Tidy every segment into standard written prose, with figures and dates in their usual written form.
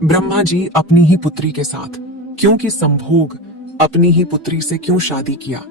ब्रह्मा जी अपनी ही पुत्री के साथ, क्योंकि संभोग अपनी ही पुत्री से क्यों शादी किया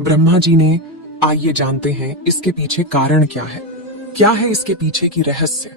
ब्रह्मा जी ने? आइए जानते हैं इसके पीछे कारण क्या है इसके पीछे की रहस्य।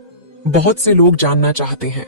बहुत से लोग जानना चाहते हैं।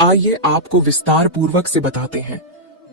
आइए आपको विस्तार पूर्वक से बताते हैं।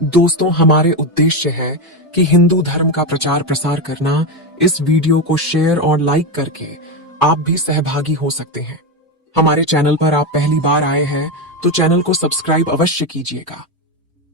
दोस्तों, हमारे उद्देश्य है कि हिंदू धर्म का प्रचार प्रसार करना। इस वीडियो को शेयर और लाइक करके आप भी सहभागी हो सकते हैं। हमारे चैनल पर आप पहली बार आए हैं तो चैनल को सब्सक्राइब अवश्य कीजिएगा।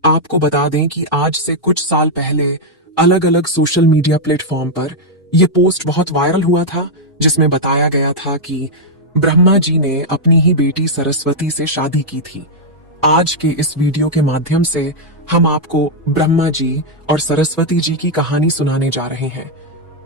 आपको बता दें कि आज से कुछ साल पहले अलग अलग सोशल मीडिया प्लेटफॉर्म पर यह पोस्ट बहुत वायरल हुआ था, जिसमें बताया गया था कि ब्रह्मा जी ने अपनी ही बेटी सरस्वती से शादी की थी। आज के इस वीडियो के माध्यम से हम आपको ब्रह्मा जी और सरस्वती जी की कहानी सुनाने जा रहे हैं।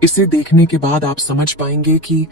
इसे देखने के बाद आप समझ पाएंगे कि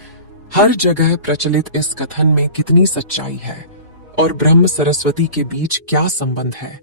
हर जगह प्रचलित इस कथन में कितनी सच्चाई है और ब्रह्म सरस्वती के बीच क्या संबंध है।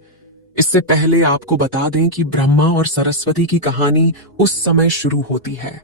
इससे पहले आपको बता दें कि ब्रह्मा और सरस्वती की कहानी उस समय शुरू होती है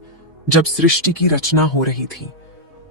जब सृष्टि की रचना हो रही थी।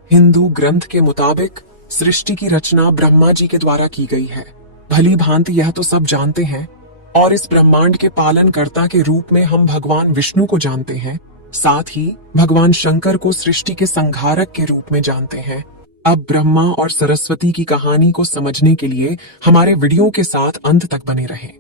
हिंदू ग्रंथ के मुताबिक सृष्टि की रचना ब्रह्मा जी के द्वारा की गई है। भली भांति यह तो सब जानते हैं और इस ब्रह्मांड के पालनकर्ता के रूप में हम भगवान विष्णु को जानते हैं। साथ ही भगवान शंकर को सृष्टि के संहारक के रूप में जानते हैं। अब ब्रह्मा और सरस्वती की कहानी को समझने के लिए हमारे वीडियो के साथ अंत तक बने रहें।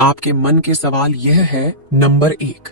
आपके मन के सवाल यह है, नंबर 1,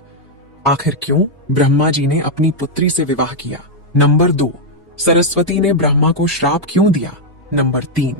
आखिर क्यों ब्रह्मा जी ने अपनी पुत्री से विवाह किया? नंबर 2, सरस्वती ने ब्रह्मा को श्राप क्यों दिया? नंबर 3,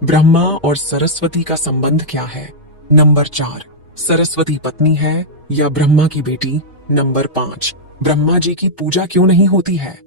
ब्रह्मा और सरस्वती का संबंध क्या है? नंबर 4, सरस्वती पत्नी है या ब्रह्मा की बेटी? नंबर 5, ब्रह्मा जी की पूजा क्यों नहीं होती है?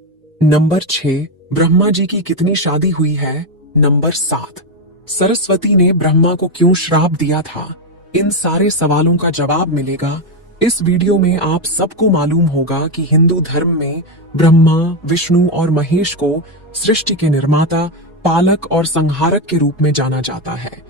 नंबर 6, ब्रह्मा जी की कितनी शादी हुई है? नंबर 7, सरस्वती ने ब्रह्मा को क्यों श्राप दिया था? इन सारे सवालों का जवाब मिलेगा इस वीडियो में। आप सबको मालूम होगा कि हिंदू धर्म में ब्रह्मा, विष्णु और महेश को सृष्टि के निर्माता, पालक और संहारक के रूप में जाना जाता है।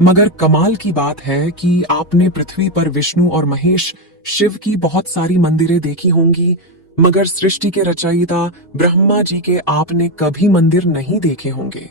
मगर कमाल की बात है कि आपने पृथ्वी पर विष्णु और महेश, शिव की बहुत सारी मंदिरें देखी होंगी, मगर सृष्टि के रचयिता ब्रह्मा जी के आपने कभी मंदिर नहीं देखे होंगे।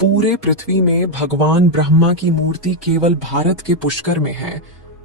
पूरे पृथ्वी में भगवान ब्रह्मा की मूर्ति केवल भारत के पुष्कर में है।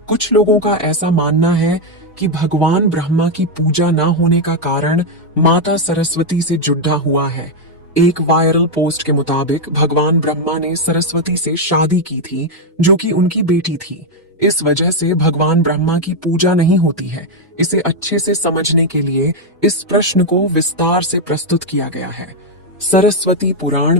कुछ लोगों का ऐसा मानना है कि भगवान ब्रह्मा की पूजा न होने का कारण माता सरस्वती से जुड़ा हुआ है। एक वायरल पोस्ट के मुताबिक भगवान ब्रह्मा ने सरस्वती से शादी की थी, जो कि उनकी बेटी थी। इस वजह से भगवान ब्रह्मा की पूजा नहीं होती है। इसे अच्छे से समझने के लिए इस प्रश्न को विस्तार से प्रस्तुत किया गया है। सरस्वती पुराण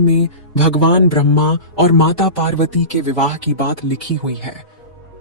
में भगवान ब्रह्मा और माता पार्वती के विवाह की बात लिखी हुई है।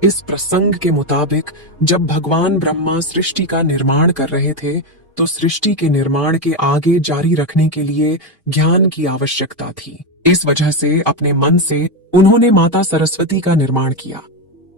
इस प्रसंग के मुताबिक जब भगवान ब्रह्मा सृष्टि का निर्माण कर रहे थे तो सृष्टि के निर्माण के आगे जारी रखने के लिए ज्ञान की आवश्यकता थी। इस वजह से अपने मन से उन्होंने माता सरस्वती का निर्माण किया।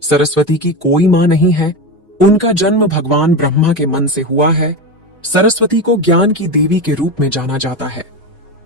सरस्वती की कोई मां नहीं है, उनका जन्म भगवान ब्रह्मा के मन से हुआ है। सरस्वती को ज्ञान की देवी के रूप में जाना जाता है।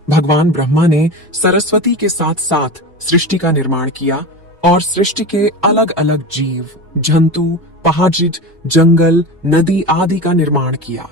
भगवान ब्रह्मा ने सरस्वती के साथ साथ सृष्टि का निर्माण किया और सृष्टि के अलग अलग जीव, जंतु, पहाड़, जंगल, नदी आदि का निर्माण किया।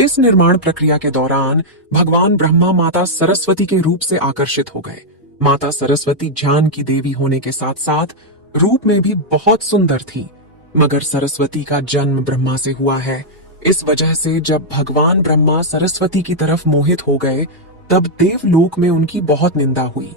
इस निर्माण प्रक्रिया के दौरान भगवान ब्रह्मा माता सरस्वती के रूप से आकर्षित हो गए। माता सरस्वती ज्ञान की देवी होने के साथ साथ रूप में भी बहुत सुंदर थी, मगर सरस्वती का जन्म ब्रह्मा से हुआ है। इस वजह से जब भगवान ब्रह्मा सरस्वती की तरफ मोहित हो गए तब देवलोक में उनकी बहुत निंदा हुई।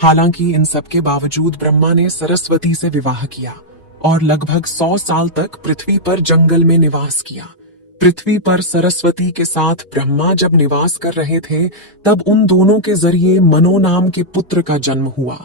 हालांकि इन सब के बावजूद ब्रह्मा ने सरस्वती से विवाह किया और लगभग 100 साल तक पृथ्वी पर जंगल में निवास किया। पृथ्वी पर सरस्वती के साथ ब्रह्मा जब निवास कर रहे थे तब उन दोनों के जरिए मनो नाम के पुत्र का जन्म हुआ।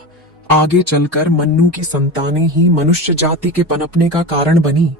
आगे चलकर मन्नु की संतानें ही मनुष्य जाति के पनपने का कारण बनी।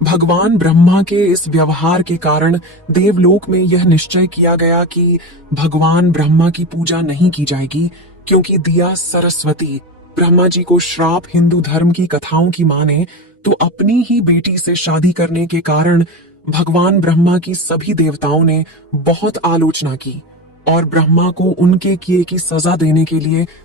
भगवान ब्रह्मा के इस व्यवहार के कारण देवलोक में यह निश्चय किया गया कि भगवान ब्रह्मा की पूजा नहीं की जाएगी, क्योंकि दिया सरस्वती ब्रह्मा जी को श्राप हिंदू धर्म की कथाओं की माने तो अपनी ही बेटी से शादी करने के कारण भगवान ब्रह्मा की सभी देवताओं ने बहुत आलोचना की और ब्रह्मा को उनके किए की सजा देने के लिए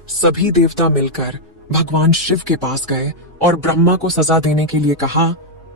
सभी देवता मिलकर भगवान शिव के पास गए और ब्रह्मा को सजा देने के लिए कहा।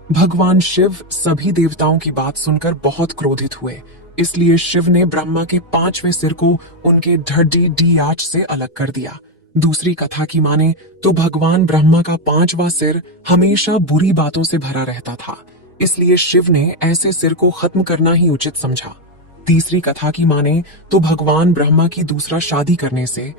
भगवान शिव सभी देवताओं की बात सुनकर बहुत क्रोधित हुए, इसलिए शिव ने ब्रह्मा के 5वें सिर को उनके ढड्डी डी आंच से अलग कर दिया। दूसरी कथा की माने तो भगवान ब्रह्मा का 5वां सिर हमेशा बुरी बातों से भरा रहता था, इसलिए शिव ने ऐसे सिर को खत्म करना ही उचित समझा। तीसरी कथा की माने तो भगवान ब्रह्मा की दूसरा शादी करने से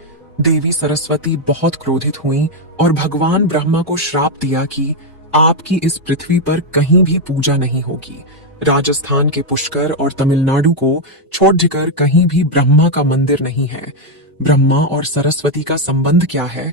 देवी सरस्वती बहुत क्रोधित हुई और भगवान ब्रह्मा को श्राप दिया कि आपकी इस पृथ्वी पर कहीं भी पूजा नहीं होगी। राजस्थान के पुष्कर और तमिलनाडु को छोड़कर कहीं भी ब्रह्मा का मंदिर नहीं है। ब्रह्मा और सरस्वती का संबंध क्या है?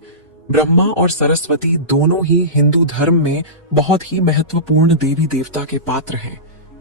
ब्रह्मा और सरस्वती दोनों ही हिंदू धर्म में बहुत ही महत्वपूर्ण देवी देवता के पात्र हैं।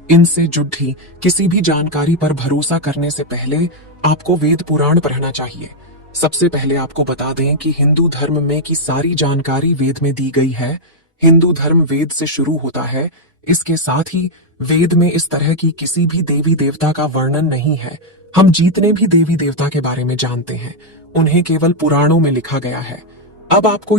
इनसे जुड़ी किसी भी जानकारी पर भरोसा करने से पहले आपको वेद पुराण पढ़ना चाहिए। सबसे पहले आपको बता दें कि हिंदू धर्म में की सारी जानकारी वेद में दी गई है। हिंदू धर्म वेद से शुरू होता है। इसके साथ ही वेद में इस तरह की किसी भी देवी देवता का वर्णन नहीं है। हम जितने भी देवी देवता के बारे में जानते हैं उन्हें केवल पुराणों में लिखा गया है। अब आपको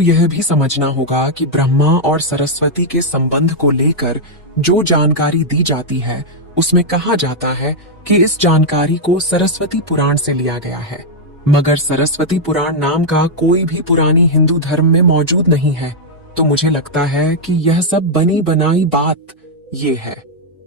यह भी समझना होगा कि ब्रह्मा और सरस्वती के संबंध को लेकर जो जानकारी दी जाती है उसमें कहा जाता है कि इस जानकारी को सरस्वती पुराण से लिया गया है, मगर सरस्वती पुराण नाम का कोई भी पुरानी हिंदू धर्म में मौजूद नहीं है। तो मुझे लगता है कि यह सब बनी बनाई बात ये है।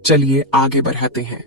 चलिए आगे बढ़ाते हैं।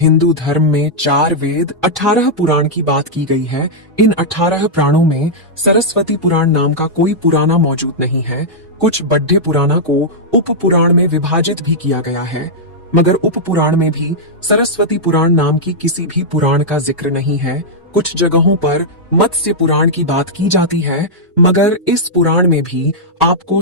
हिंदू धर्म में 4 वेद 18 पुराण की बात की गई है। इन 18 पुराणों में सरस्वती पुराण नाम का कोई पुराना मौजूद नहीं है। कुछ बड्ढे पुराणों को उप पुराण में विभाजित भी किया गया है, मगर उप पुराण में भी सरस्वती पुराण नाम की किसी भी पुराण का जिक्र नहीं है। कुछ जगहों पर मत्स्य पुराण की बात की जाती है, मगर इस पुराण में भी आपको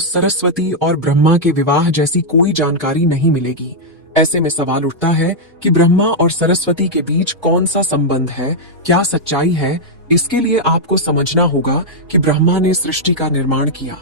सरस्वती और ब्रह्मा के विवाह जैसी कोई जानकारी नहीं मिलेगी। ऐसे में सवाल उठता है कि ब्रह्मा और सरस्वती के बीच कौन सा संबंध है, क्या सच्चाई है? इसके लिए आपको समझना होगा कि ब्रह्मा ने सृष्टि का निर्माण किया,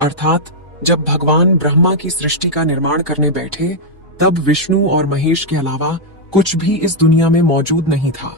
अर्थात जब भगवान ब्रह्मा की सृष्टि का निर्माण करने बैठे तब विष्णु और महेश के अलावा कुछ भी इस दुनिया में मौजूद नहीं था।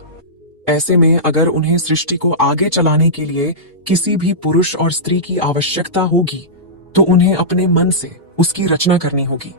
ऐसे में अगर उन्हें सृष्टि को आगे चलाने के लिए किसी भी पुरुष और स्त्री की आवश्यकता होगी तो उन्हें अपने मन से उसकी रचना करनी होगी।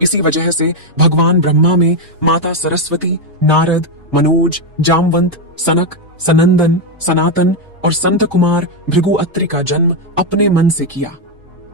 इसी वजह से भगवान ब्रह्मा में माता सरस्वती, नारद, मनोज, जामवंत, सनक, सनंदन, सनातन और संत कुमार भृगु अत्रि का जन्म अपने मन से किया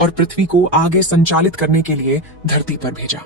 और पृथ्वी को आगे संचालित करने के लिए धरती पर भेजा।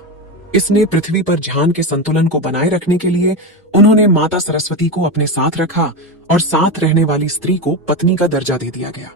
इसने पृथ्वी पर ध्यान के संतुलन को बनाए रखने के लिए उन्होंने माता सरस्वती को अपने साथ रखा और साथ रहने वाली स्त्री को पत्नी का दर्जा दे दिया गया।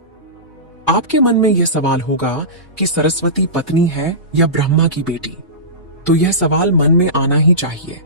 आपके मन में यह सवाल होगा कि सरस्वती पत्नी है या ब्रह्मा की बेटी? तो यह सवाल मन में आना ही चाहिए।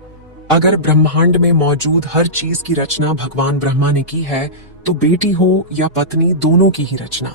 अगर ब्रह्मांड में मौजूद हर चीज की रचना भगवान ब्रह्मा ने की है तो बेटी हो या पत्नी, दोनों की ही रचना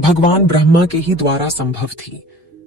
भगवान ब्रह्मा के ही द्वारा संभव थी।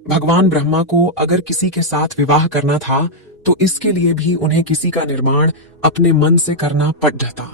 भगवान ब्रह्मा को अगर किसी के साथ विवाह करना था तो इसके लिए भी उन्हें किसी का निर्माण अपने मन से करना पड़ता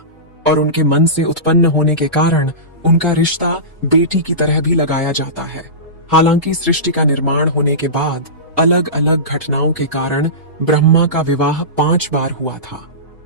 और उनके मन से उत्पन्न होने के कारण उनका रिश्ता बेटी की तरह भी लगाया जाता है। हालांकि सृष्टि का निर्माण होने के बाद अलग अलग घटनाओं के कारण ब्रह्मा का विवाह 5 बार हुआ था।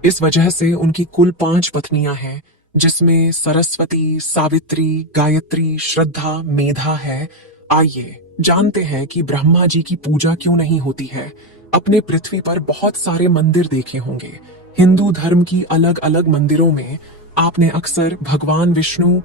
इस वजह से उनकी कुल 5 पत्नियां हैं, जिसमें सरस्वती, सावित्री, गायत्री, श्रद्धा, मेधा है। आइए जानते हैं कि ब्रह्मा जी की पूजा क्यों नहीं होती है। अपने पृथ्वी पर बहुत सारे मंदिर देखे होंगे। हिंदू धर्म की अलग अलग मंदिरों में आपने अक्सर भगवान विष्णु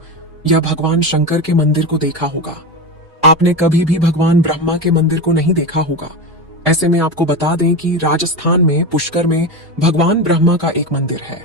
या भगवान शंकर के मंदिर को देखा होगा। आपने कभी भी भगवान ब्रह्मा के मंदिर को नहीं देखा होगा। ऐसे में आपको बता दें कि राजस्थान में पुष्कर में भगवान ब्रह्मा का एक मंदिर है।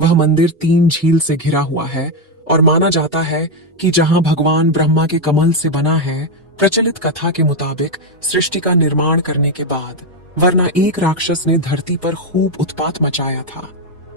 वह मंदिर 3 झील से घिरा हुआ है और माना जाता है कि जहां भगवान ब्रह्मा के कमल से बना है। प्रचलित कथा के मुताबिक सृष्टि का निर्माण करने के बाद वरना एक राक्षस ने धरती पर खूब उत्पात मचाया था।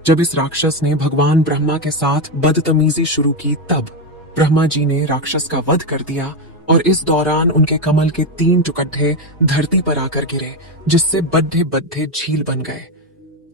जब इस राक्षस ने भगवान ब्रह्मा के साथ बदतमीजी शुरू की तब ब्रह्मा जी ने राक्षस का वध कर दिया और इस दौरान उनके कमल के 3 टुकड़े धरती पर आकर गिरे, जिससे बड्ढे बड्ढे झील बन गए।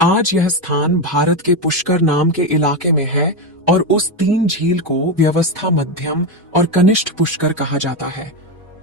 आज यह स्थान भारत के पुष्कर नाम के इलाके में है और उस 3 झील को व्यवस्था मध्यम और कनिष्ठ पुष्कर कहा जाता है।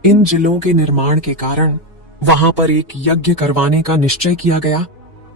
इन जिलों के निर्माण के कारण वहां पर एक यज्ञ करवाने का निश्चय किया गया।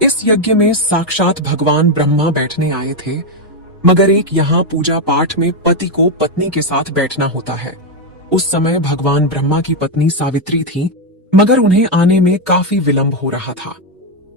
इस यज्ञ में साक्षात भगवान ब्रह्मा बैठने आए थे, मगर एक यहाँ पूजा पाठ में पति को पत्नी के साथ बैठना होता है। उस समय भगवान ब्रह्मा की पत्नी सावित्री थी, मगर उन्हें आने में काफी विलंब हो रहा था।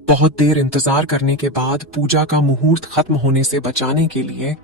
बहुत देर इंतजार करने के बाद पूजा का मुहूर्त खत्म होने से बचाने के लिए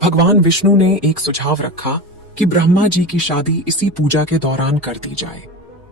भगवान विष्णु ने एक सुझाव रखा कि ब्रह्मा जी की शादी इसी पूजा के दौरान कर दी जाए।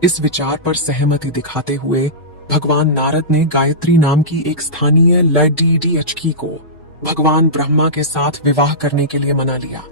इस विचार पर सहमति दिखाते हुए भगवान नारद ने गायत्री नाम की एक स्थानीय लेडी डीएचकी को भगवान ब्रह्मा के साथ विवाह करने के लिए मना लिया।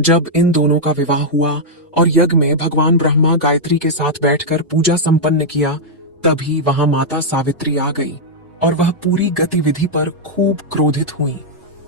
जब इन दोनों का विवाह हुआ और यज्ञ में भगवान ब्रह्मा गायत्री के साथ बैठकर पूजा संपन्न किया, तभी वहां माता सावित्री आ गई और वह पूरी गतिविधि पर खूब क्रोधित हुई।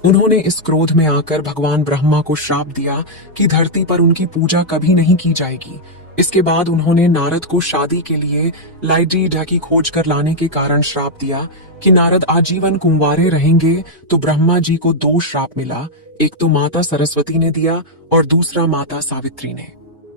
उन्होंने इस क्रोध में आकर भगवान ब्रह्मा को श्राप दिया कि धरती पर उनकी पूजा कभी नहीं की जाएगी। इसके बाद उन्होंने नारद को शादी के लिए लाइडी ढकी खोज कर लाने के कारण श्राप दिया कि नारद आजीवन कुंवारे रहेंगे। तो ब्रह्मा जी को दो श्राप मिला, एक तो माता सरस्वती ने दिया और दूसरा माता सावित्री ने।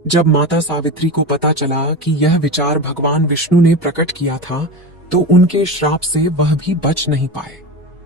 जब माता सावित्री को पता चला कि यह विचार भगवान विष्णु ने प्रकट किया था, तो उनके श्राप से वह भी बच नहीं पाए।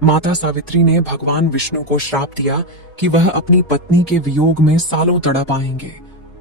माता सावित्री ने भगवान विष्णु को श्राप दिया कि वह अपनी पत्नी के वियोग में सालों तड़प आएंगे।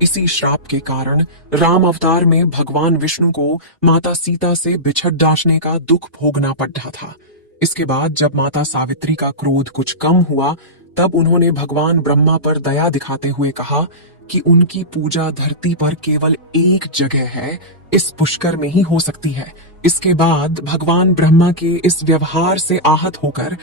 इसी श्राप के कारण राम अवतार में भगवान विष्णु को माता सीता से बिछड़ डांचने का दुख भोगना पड़ रहा था। इसके बाद जब माता सावित्री का क्रोध कुछ कम हुआ, तब उन्होंने भगवान ब्रह्मा पर दया दिखाते हुए कहा कि उनकी पूजा धरती पर केवल एक जगह है, इस पुष्कर में ही हो सकती है। इसके बाद भगवान ब्रह्मा के इस व्यवहार से आहत होकर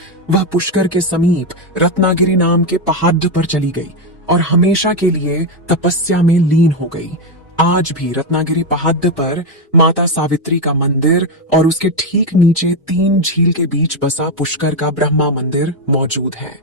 वह पुष्कर के समीप रत्नागिरी नाम के पहाड़ पर चली गई और हमेशा के लिए तपस्या में लीन हो गई। आज भी रत्नागिरी पहाड़ पर माता सावित्री का मंदिर और उसके ठीक नीचे 3 झील के बीच बसा पुष्कर का ब्रह्मा मंदिर मौजूद है।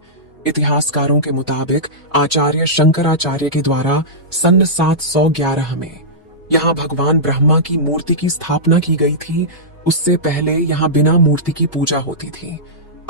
इतिहासकारों के मुताबिक आचार्य शंकराचार्य के द्वारा सन 711 में यहाँ भगवान ब्रह्मा की मूर्ति की स्थापना की गई थी। उससे पहले यहाँ बिना मूर्ति की पूजा होती थी।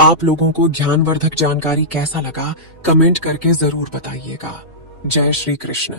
आप लोगों को ज्ञानवर्धक जानकारी कैसा लगा, कमेंट करके जरूर बताइएगा। जय श्री कृष्ण।